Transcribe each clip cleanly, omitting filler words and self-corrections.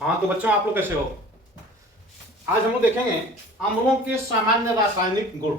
हाँ तो बच्चों आप लोग कैसे हो। आज हम लोग देखेंगे अम्लों के सामान्य रासायनिक गुण।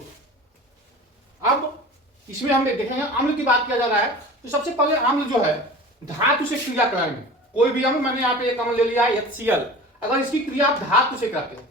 अब इसमें हम देखेंगे अम्ल की बात किया जा रहा है तो सबसे पहले अम्ल जो है धातु से क्रिया कराएंगे। कोई भी अम्ल, मैंने यहाँ पे एक अम्ल ले लिया है HCl, अगर इसकी क्रिया आप धातु से कराते हैं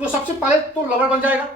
तो सबसे पहले तो लवण बन जाएगा।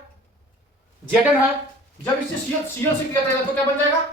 Zn है, जब इससे Cl से क्रिया करेगा तो क्या बन जाएगा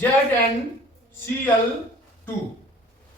ZnCl2।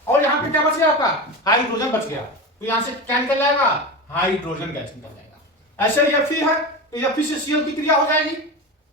और यहाँ पे क्या बच गया आपका हाइड्रोजन बच गया, तो यहां से क्या निकल जाएगा हाइड्रोजन गैस निकल जाएगा। ऐसे ही Fe है तो Fe से Cl की क्रिया हो जाएगी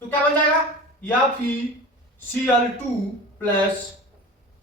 तो क्या बन जाएगा FeCl2 प्लस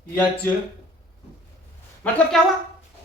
H। मतलब क्या हुआ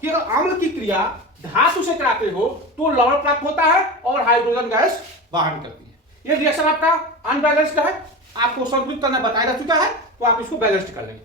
कि अगर अम्ल की क्रिया धातु से कराते हो तो लवण प्राप्त होता है और हाइड्रोजन गैस बाहर निकलती है। ये रिएक्शन आपका अनबैलेंस्ड है, आपको संतुलित करना बताया जा चुका है तो आप इसको बैलेंस्ड कर लेंगे।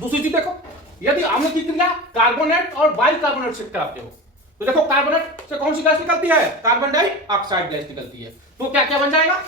दूसरी चीज देखो, यदि अम्ल की क्रिया कार्बोनेट और बाइकार्बोनेट से कराते हो तो देखो कार्बोनेट से कौन सी गैस निकलती है, कार्बन डाइऑक्साइड गैस निकलती है। तो क्या क्या बन जाएगा,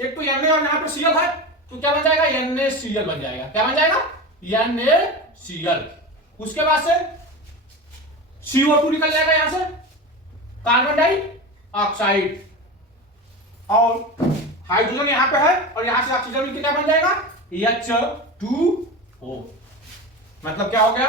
एक तो Na और यहाँ पे Cl है तो क्या बन जाएगा NaCl बन जाएगा। क्या बन जाएगा NaCl। उसके बाद से CO2 निकल जाएगा यहां से, कार्बन डाइऑक्साइड, और हाइड्रोजन यहां पे है और यहां से ऑक्सीजन मिलकर क्या बन जाएगा H2O। मतलब क्या हो गया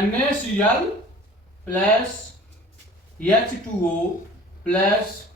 NaCl plus H2O plus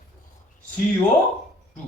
CO2।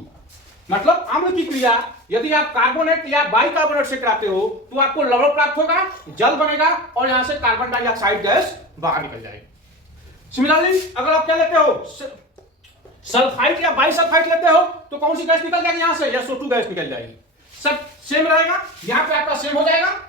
मतलब अम्ल की क्रिया यदि आप कार्बोनेट या बाइकार्बोनेट से कराते हो तो आपको लवण प्राप्त होगा, जल बनेगा और यहां से कार्बन डाइऑक्साइड गैस बाहर निकल जाएगी। सिमिलरली अगर आप क्या लेते हो सल्फाइड या बाइसल्फाइड लेते हो तो कौन सी गैस निकल जाएगी, यहां से SO2 गैस निकल जाएगी। सब सेम रहेगा, यहां पे आपका सेम हो जाएगा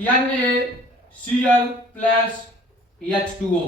NaCl plus H2O,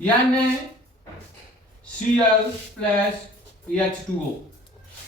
NaCl plus H2O।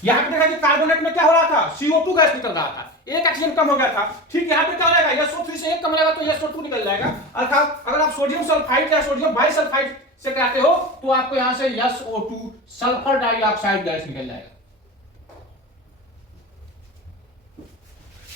यहां पे देखा कि कार्बोनेट में क्या हो रहा था CO2 गैस निकल रहा था, एक ऑक्सीजन कम हो गया था। ठीक यहां पे क्या हो जाएगा SO3 से एक कम हो जाएगा तो SO2 निकल जाएगा। अर्थात अगर आप सोडियम सल्फाइड या सोडियम बाइसल्फाइड से कराते हो तो आपको यहां से SO2 सल्फर डाइऑक्साइड गैस निकल जाएगा।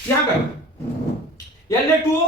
यहां पे Na2O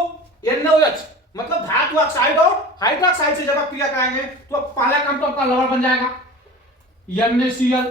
NaOH, मतलब धातु ऑक्साइड और हाइड्रोक्साइड से जब आप क्रिया कराएंगे तो पहला काम तो आपका लवण बन जाएगा NaCl।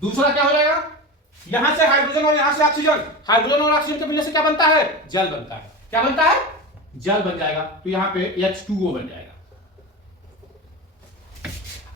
दूसरा क्या हो जाएगा, यहां से हाइड्रोजन और यहां से ऑक्सीजन, हाइड्रोजन और ऑक्सीजन के मिलने से क्या बनता है जल बनता है। क्या बनता है जल बन जाएगा, तो यहां पे H2O बन जाएगा।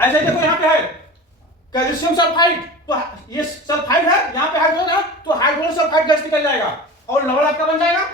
ऐसे देखो यहां पे है कैल्शियम सल्फाइड, तो ये सल्फाइड है, यहां पे हाइड्रोजन है तो हाइड्रोजन सल्फाइड गैस निकल जाएगा और लवण आपका बन जाएगा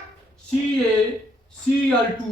CaCl2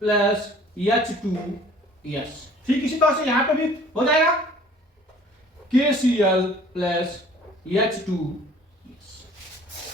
प्लस H2S। ठीक इसी तरह से यहां पे भी हो जाएगा KCl प्लस H2S।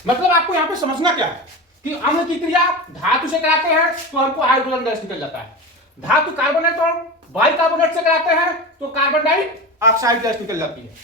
मतलब आपको यहां पे समझना क्या है कि अम्ल की क्रिया धातु से कराते हैं तो हमको हाइड्रोजन गैस निकल जाता है, धातु कार्बोनेट और बाइकार्बोनेट से कराते हैं तो कार्बन डाइऑक्साइड गैस निकल जाती है।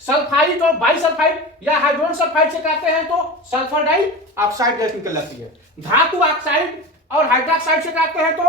सल्फाइड और बाइसल्फाइड या हाइड्रोजन सल्फाइड से कराते हैं तो सल्फर डाइऑक्साइड गैस निकल जाती है। धातु ऑक्साइड और हाइड्रोक्साइड से कराते हैं तो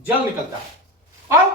जल निकलता है। और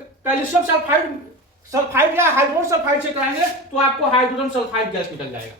कैल्शियम सल्फाइड या हाइड्रोजन सल्फाइड से कराएंगे तो आपको हाइड्रोजन सल्फाइड गैस निकल जाएगा।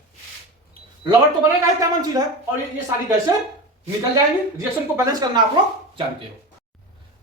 लवण तो बनेगा ही, कॉमन चीज है, और ये सारी गैसें निकल जाएंगी। रिएक्शन को बैलेंस करना आप लोग जानते हो।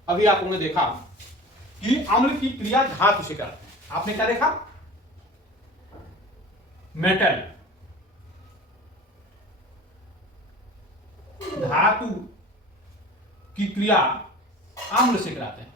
अभी आप लोगों ने देखा कि अम्ल की क्रिया धातु से कराते हैं। आपने क्या देखा, मेटल धातु की क्रिया अम्ल से कराते हैं।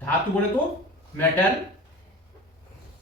धातु बोले तो मेटल,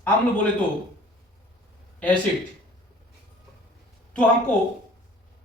अम्ल बोले तो एसिड, तो हमको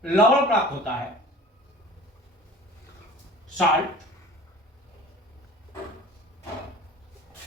लवण प्राप्त होता है साल्ट,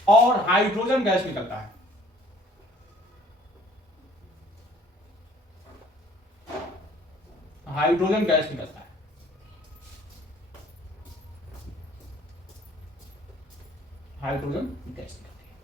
और हाइड्रोजन गैस निकलता है। हाइड्रोजन गैस निकलता है। हाइड्रोजन गैस निकलती है।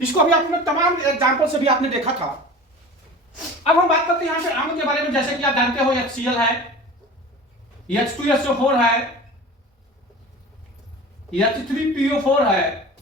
इसको अभी आपने तमाम एग्जांपल से भी आपने देखा था। अब हम बात करते हैं यहां पे अम्ल के बारे में। जैसे कि आप जानते हो HCl है, H2SO4 है, H3PO4 है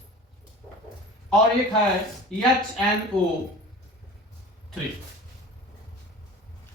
और एक है HNO3।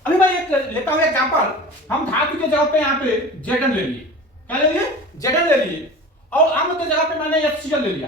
अभी मैं एक लेता हूं एग्जांपल, हम धातु के जगह पे यहाँ पे Zn ले लिए, क्या ले लिए? Zn ले लिए, और अम्ल के जगह पे मैंने HCl ले लिया,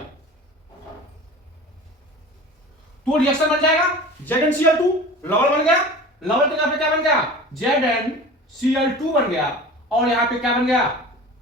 तो रिएक्शन बन जाएगा ZnCl2, लवण बन गया, लवण के जगह पे क्या बन गया? ZnCl2 बन गया, और यहाँ पे क्या बन गया?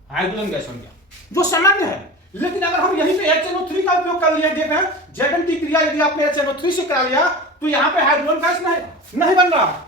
हाइड्रोजन गैस बन गया, जो सामान्य है। लेकिन अगर हम यहीं पे HNO3 का उपयोग कर लिए, देख रहे हैं Zn की क्रिया यदि आपने HNO3 से करा लिया तो यहाँ पे हाइड्रोजन गैस नहीं बन रहा,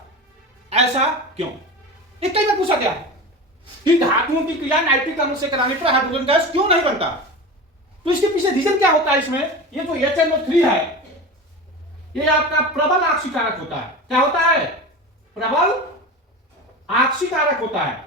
ऐसा क्यों? एक कई बार पूछा गया कि धातुओं की क्रिया नाइट्रिक अम्ल से कराने पर हाइड्रोजन गैस क्यों नहीं बनता? तो इसके पीछे रीजन क्या होता है? इसमें ये जो HNO3 है ये आपका प्रबल ऑक्सीकारक होता है। क्या होता है? प्रबल ऑक्सीकारक होता है,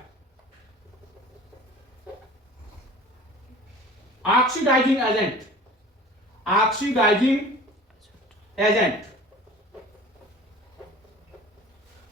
ऑक्सीडाइजिंग एजेंट, ऑक्सीडाइजिंग एजेंट,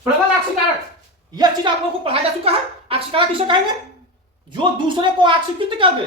प्रबल ऑक्सीकारक। यह चीज आप लोगों को पढ़ाया जा चुका है। ऑक्सीकारक किसे कहेंगे? जो दूसरे को ऑक्सीकृत कर दे।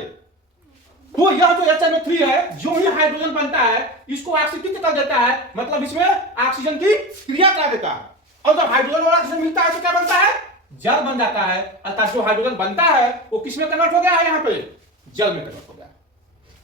तो यह जो HNO3 है, जो ही हाइड्रोजन बनता है इसको ऑक्सीकृत कर देता है, मतलब इसमें ऑक्सीजन की क्रिया करा देता है, और जब हाइड्रोजन और ऑक्सीजन मिलता है तो क्या बनता है? जल बन जाता है। अर्थात जो हाइड्रोजन बनता है वो किस में कन्वर्ट हो गया है? यहाँ पे जल में कन्वर्ट हो गया।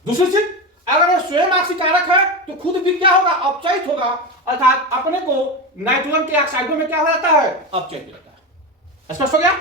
दूसरी चीज, अगर स्वयं ऑक्सीकारक है तो खुद भी क्या होगा? अपचयित होगा, अर्थात अपने को नाइट्रोजन के ऑक्साइडों में क्या हो जाता है? अपचयित रहता है। स्पष्ट हो गया?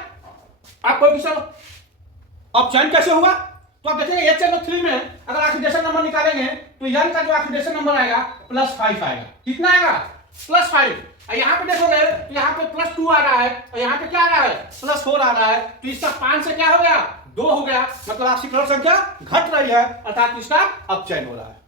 आपको अपचयन कैसे होगा? तो आप देखेंगे HNO3 में अगर ऑक्सीडेशन नंबर निकालेंगे तो N का जो ऑक्सीडेशन नंबर आएगा +5 आएगा। कितना आएगा? +5। यहाँ पे देखोगे तो यहाँ पे +2 आ रहा है, और यहाँ पे क्या आ रहा है? +4 आ रहा है। तो इसका 5 से क्या हो गया? 2 हो गया, मतलब ऑक्सीकरण संख्या घट रही है, अर्थात इसका अपचयन हो रहा है।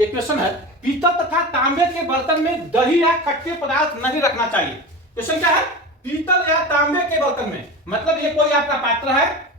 एक क्वेश्चन है, पीतल तथा तांबे के बर्तन में दही या खट्टे पदार्थ नहीं रखना चाहिए। क्वेश्चन क्या है? पीतल या तांबे के बर्तन में, मतलब ये कोई आपका पात्र है,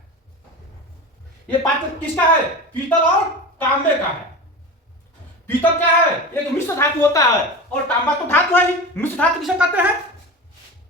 ये पात्र किसका है? पीतल और तांबे का है। पीतल क्या है? एक मिश्र धातु होता है, और तांबा तो धातु है ही। मिश्र धातु किसे कहते हैं?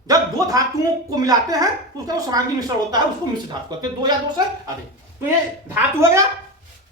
जब दो धातुओं को मिलाते हैं तो उसका समांगी मिश्रण होता है, उसको मिश्र धातु कहते हैं, 2 या 2 से अधिक। तो ये धातु हो गया।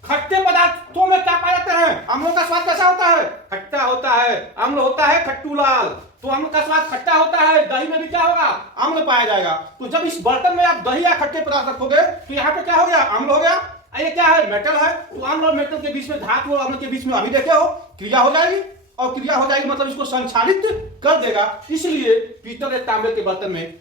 खट्टे पदार्थों में क्या पाए जाते हैं? अम्लों का स्वाद कैसा होता है? खट्टा होता है। अम्ल होता है खट्टू लाल, तो अम्ल का स्वाद खट्टा होता है। दही में भी क्या होगा? अम्ल पाया जाएगा। तो जब इस बर्तन में आप दही या खट्टे पदार्थ रखोगे तो यहाँ पे क्या हो गया? अम्ल हो गया। ये क्या है? मेटल है। तो अम्ल और मेटल के बीच में, धातु और अम्ल के बीच में अभी देखे हो, क्रिया हो जाएगी, और क्रिया हो जाएगी मतलब इसको संचालित कर देगा। इसलिए पीतल या तांबे के बर्तन में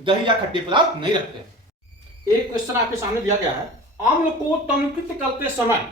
दही या खट्टे पदार्थ नहीं रखते। एक क्वेश्चन आपके सामने दिया गया है, अम्ल को तनुकृत करते समय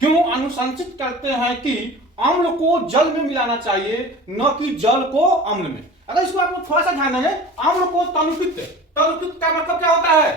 क्यों अनुशंसित करते हैं कि अम्ल को जल में मिलाना चाहिए, न कि जल को अम्ल में? अगर इसको आप थोड़ा सा ध्यान देंगे, अम्ल को तनुकृत, तनुकृत का मतलब क्या होता है?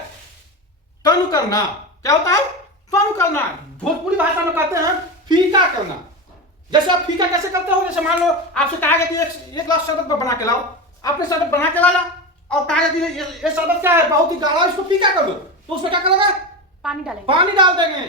तनु करना। क्या होता है? तनु करना। भोजपुरी भाषा में कहते हैं फीका करना। जैसे आप फीका कैसे करते हो? जैसे मान लो आपसे कहा गया कि एक गिलास शरबत बना के लाओ, आपने शरबत बना के लाया, और कहा गया कि ये शरबत क्या है? बहुत ही गाढ़ा, इसको फीका कर दो। तो उसमें क्या करोगे? पानी डालेंगे। पानी डाल देंगे।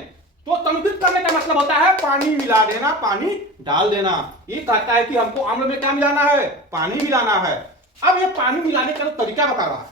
तो तनुकृत करने का मतलब होता है पानी मिला देना, पानी डाल देना। ये कहता है कि हमको अम्ल में क्या मिलाना है? पानी मिलाना है। अब ये पानी मिलाने का तरीका बता रहा है।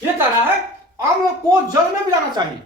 ये कह रहा है अम्ल को जल में मिलाना चाहिए,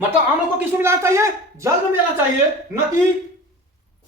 मतलब अम्ल को किस में मिलाना चाहिए? जल में मिलाना चाहिए, न कि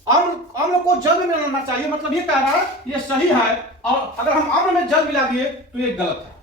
अम्ल को जल में मिलाना चाहिए। मतलब ये कह रहा है ये सही है, और अगर हम अम्ल में जल मिला दिए तो ये गलत है।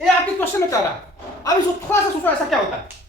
ये आपके क्वेश्चन में कह रहा है। अब इसको थोड़ा सा सोचो, ऐसा क्या होता है?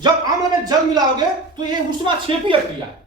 जब अम्ल में जल मिलाओगे तो ये ऊष्माक्षेपी क्रिया है।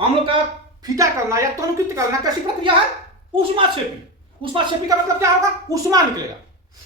अम्ल का फीका करना या तनुकृत करना कैसी प्रक्रिया है? ऊष्माक्षेपी। ऊष्माक्षेपी का मतलब क्या होगा? ऊष्मा निकलेगा।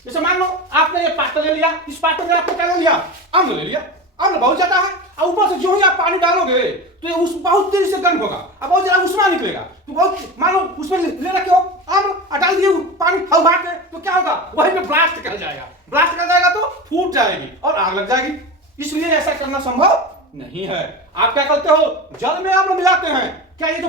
जैसे मान लो आपने ये पात्र ले लिया, इस पात्र में आपने क्या ले लिया? अम्ल ले लिया। अम्ल बहुत ज्यादा है, और ऊपर से जो ही आप पानी डालोगे तो ये बहुत तेजी से गर्म होगा, अब बहुत ज्यादा ऊष्मा निकलेगा। तो बहुत मान लो उसमें ले रखे हो अम्ल, डाल दिए पानी हवा के, तो क्या होगा? वहीं पे ब्लास्ट कर जाएगा। ब्लास्ट कर जाएगा तो फूट जाएगी और आग लग जाएगी। इसलिए ऐसा करना संभव नहीं है। आप क्या करते हो? जल में अम्ल मिलाते हैं। क्या ये जो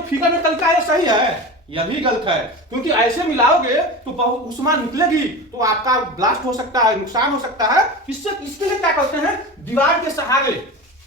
फीका में तरीका है सही है? यह भी गलत है, क्योंकि ऐसे मिलाओगे तो बहुत ऊष्मा निकलेगी, तो आपका ब्लास्ट हो सकता है, नुकसान हो सकता है। इसके लिए क्या करते हैं? दीवार के सहारे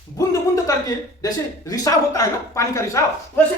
बूंद बूंद करके, जैसे रिसाव होता है ना, पानी का रिसाव, वैसे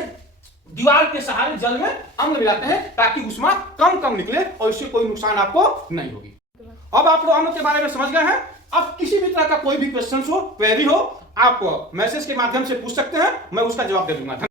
दीवार के सहारे जल में अम्ल मिलाते हैं ताकि ऊष्मा कम निकले और इससे कोई नुकसान आपको नहीं होगी। अब आप लोग अम्ल के बारे में समझ गए हैं। अब किसी भी तरह का कोई भी क्वेश्चन हो, क्वेरी हो, आप मैसेज के माध्यम से पूछ सकते हैं, मैं उसका जवाब दे दूंगा।